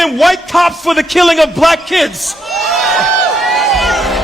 blaming white cops for the killing of black kids.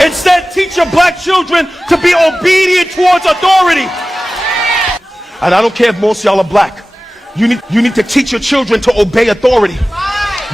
Instead, teach your black children to be obedient towards authority. And I don't care if most of y'all are black. You need to teach your children to obey authority.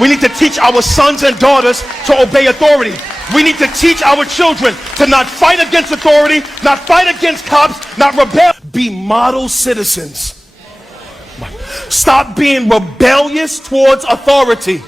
We need to teach our sons and daughters to obey authority. We need to teach our children to not fight against authority, not fight against cops, not rebel. Be model citizens. Stop being rebellious towards authority.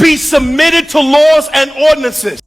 Be submitted to laws and ordinances.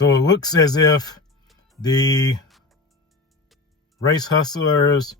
So it looks as if the race hustlers,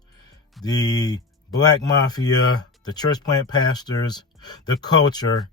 the black mafia, the church plant pastors, the culture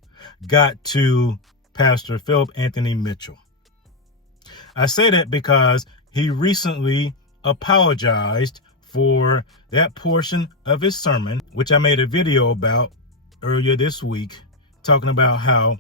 got to Pastor Philip Anthony Mitchell. I say that because he recently apologized for that portion of his sermon, which I made a video about earlier this week, talking about how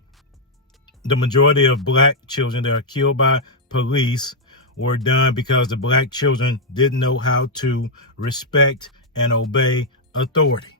the majority of black children that are killed by police were done because the black children didn't know how to respect and obey authority.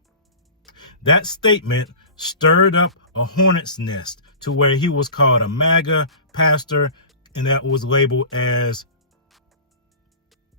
That statement stirred up a hornet's nest to where he was called a MAGA pastor, and that was labeled as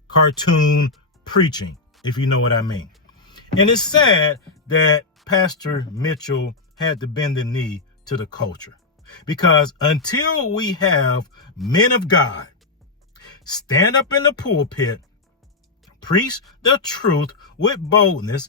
cartoon preaching, if you know what I mean. And it's sad that Pastor Mitchell had to bend the knee to the culture. Because until we have men of God stand up in the pulpit, preach the truth with boldness,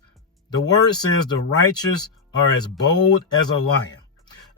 the word says the righteous are as bold as a lion.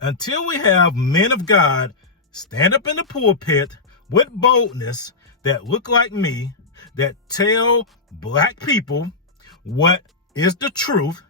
Until we have men of God stand up in the pulpit with boldness that look like me, that tell black people what is the truth,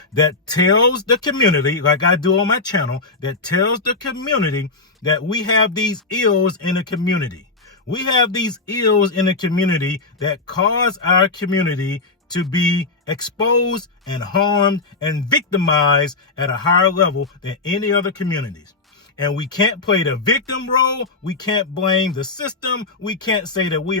that tells the community, like I do on my channel, that tells the community that we have these ills in the community. We have these ills in the community that cause our community to be exposed and harmed and victimized at a higher level than any other communities. And we can't play the victim role. We can't blame the system. We can't say that we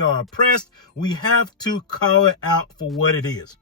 are oppressed. We have to call it out for what it is.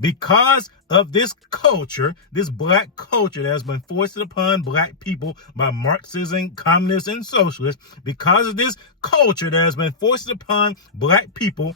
Because of this culture, this black culture that has been foisted upon black people by Marxism, communists, and socialists, because of this culture that has been foisted upon black people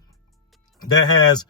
that has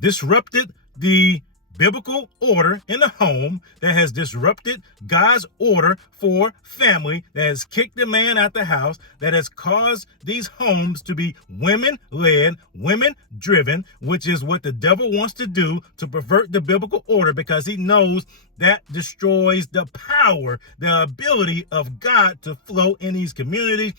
disrupted the biblical order in the home, that has disrupted God's order for family, that has kicked the man out the house, that has caused these homes to be women-led, women-driven, which is what the devil wants to do to pervert the biblical order, because he knows that destroys the power, the ability of God to flow in these communities,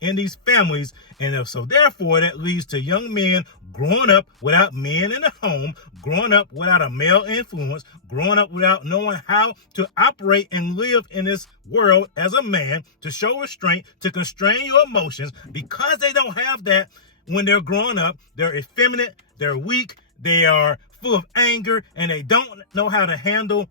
in these families. And so therefore, that leads to young men growing up without men in the home, growing up without a male influence, growing up without knowing how to operate and live in this world as a man, to show restraint, to constrain your emotions. Because they don't have that when they're growing up, they're effeminate, they're weak, they are full of anger, and they don't know how to handle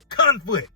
conflict.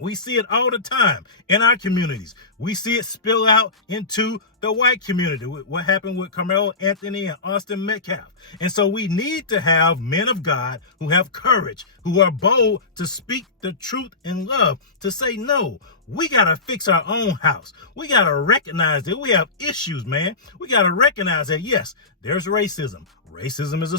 We see it all the time in our communities. We see it spill out into the white community. What happened with Carmelo Anthony and Austin Metcalf. And so we need to have men of God who have courage, who are bold to speak the truth in love, to say, no, we got to fix our own house. We got to recognize that we have issues, man. We got to recognize that, yes, there's racism. Racism is a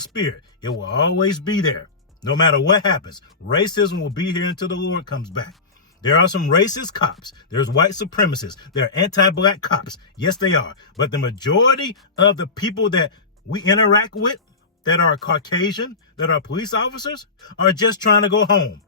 spirit. It will always be there. No matter what happens, racism will be here until the Lord comes back. There are some racist cops. There's white supremacists. There are anti-black cops. Yes, they are. But the majority of the people that we interact with that are Caucasian, that are police officers, are just trying to go home.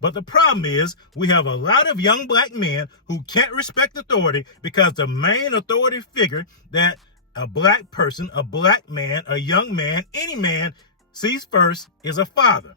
But the problem is we have a lot of young black men who can't respect authority because the main authority figure that a black person, a black man, a young man, any man sees first is a father.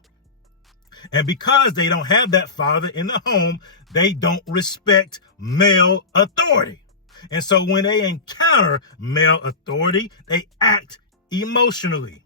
And because they don't have that father in the home, they don't respect male authority. And so when they encounter male authority, they act emotionally.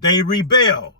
They rebel.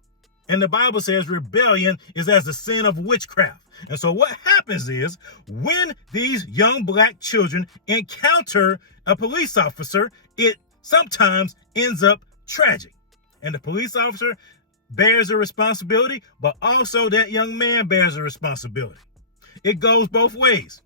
And the Bible says rebellion is as the sin of witchcraft. And so what happens is when these young black children encounter a police officer, it sometimes ends up tragic. And the police officer bears a responsibility, but also that young man bears a responsibility. It goes both ways.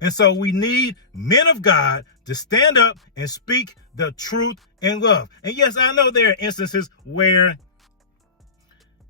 And so we need men of God to stand up and speak the truth in love. And yes, I know there are instances where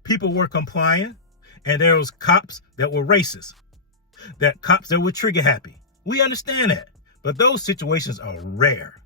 people were complying and there was cops that were racist, that cops that were trigger happy. We understand that, but those situations are rare.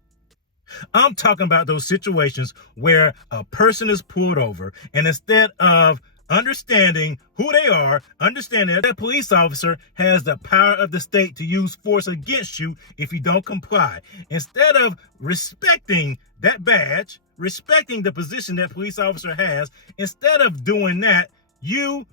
I'm talking about those situations where a person is pulled over and instead of understanding who they are, understanding that a police officer has the power of the state to use force against you if you don't comply. Instead of respecting that badge, respecting the position that police officer has, instead of doing that, you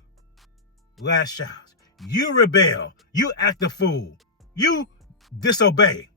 lash out, you rebel, you act a fool, you disobey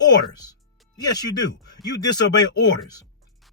orders. Yes, you do. You disobey orders.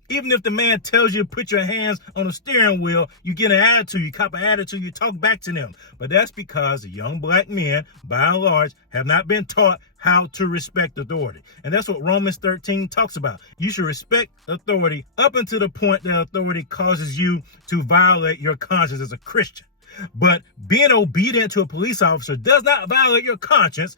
Even if the man tells you to put your hands on the steering wheel, you get an attitude, you cop an attitude, you talk back to them. But that's because young black men, by and large, have not been taught how to respect authority. And that's what Romans 13 talks about. You should respect authority up until the point that authority causes you to violate your conscience as a Christian. But being obedient to a police officer does not violate your conscience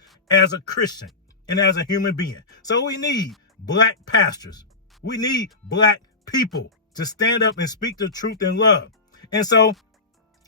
as a Christian and as a human being. So we need black pastors. We need black people to stand up and speak the truth in love. And so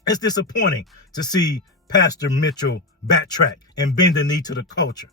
it's disappointing to see Pastor Mitchell backtrack and bend the knee to the culture.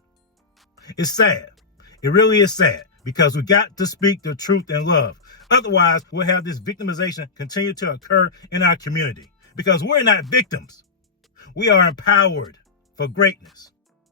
It's sad. It really is sad because we got to speak the truth in love. Otherwise, we'll have this victimization continue to occur in our community because we're not victims. We are empowered for greatness.